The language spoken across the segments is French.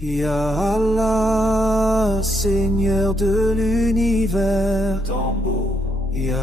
Ya Allah, Seigneur de l'univers, Tambour. Ya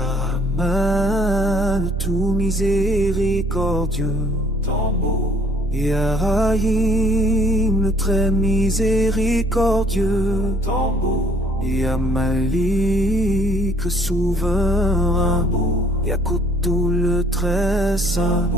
Rahman, le tout miséricordieux, Tambour. Ya Rahim, le très miséricordieux, Tambour. Ya Malik, le souverain, Ya Qudus, le très saint,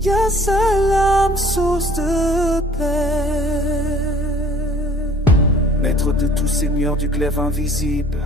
Ya Salam, source de paix. Maître de tout seigneur du glaive invisible,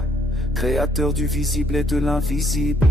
créateur du visible et de l'invisible,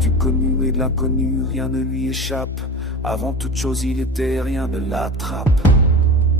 du connu et de l'inconnu, rien ne lui échappe. Avant toute chose il était, rien ne l'attrape.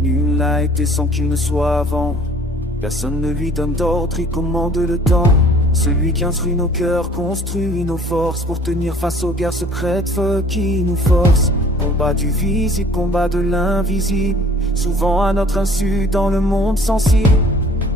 Nul n'a été sans qu'il ne soit avant. Personne ne lui donne d'ordre, il commande le temps. Celui qui instruit nos cœurs, construit nos forces pour tenir face aux guerres secrètes, feu qui nous force. Combat du visible, combat de l'invisible, souvent à notre insu dans le monde sensible.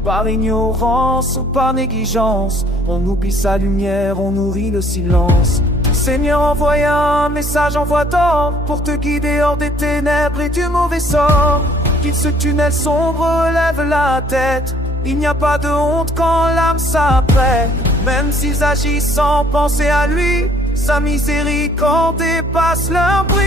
Par ignorance ou par négligence, on oublie sa lumière, on nourrit le silence. Seigneur, envoie un message en voie d'or pour te guider hors des ténèbres et du mauvais sort. Qu'il ce tunnel sombre lève la tête. Il n'y a pas de honte quand l'âme s'apprête. Même s'ils agissent sans penser à lui, sa miséricorde dépasse leur prix.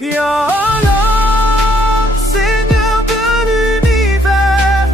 Ya Allah, Seigneur de l'univers,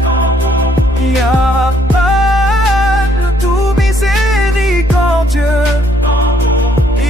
Ya Rahman, le tout miséricordieux,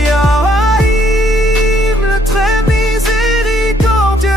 Ya Rahim, le très miséricordieux,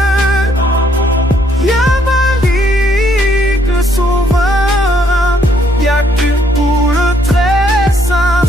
Ya Malik, le souverain, Ya Qudus, le très saint,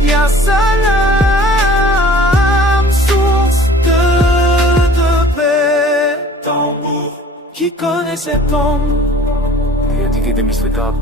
Ya Salam, source de paix. Tambour, qui connaît cette ombre Et indiqué des misrétables,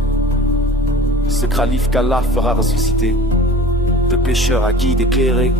ce calife qu'Allah fera ressusciter, de pécheurs à guide éclairé,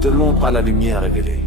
de l'ombre à la lumière révélée.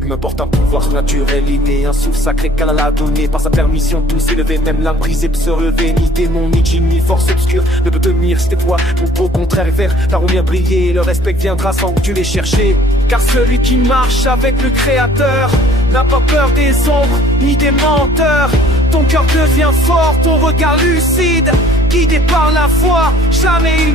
Il me porte un pouvoir naturel inné, un souffle sacré qu'Allah a donné. Par sa permission tout s'élever, même l'âme brisée peut se relever. Ni démon, ni djinn, ni force obscure ne peut tenir cette foi, ou au contraire faire ta lumière briller. Le respect viendra sans que tu les chercher, car celui qui marche avec le Créateur n'a pas peur des ombres, ni des menteurs. Ton cœur devient fort, ton regard lucide, guidé par la foi, jamais il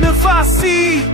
ne vacille.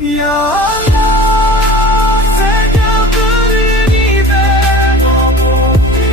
Ya Allah, Seigneur de l'univers,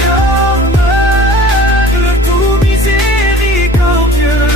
Ya Rahman, le tout miséricordieux,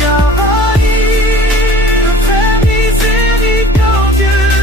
Ya Rahim, le très miséricordieux,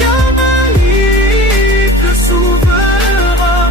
Ya Malik, le souverain,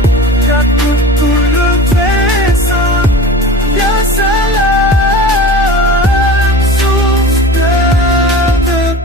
Ya Qudus, le très saint, Ya Salam, source de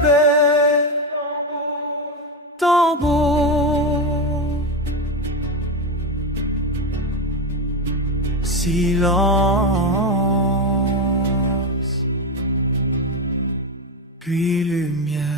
paix. Tambour, silence, puis lumière.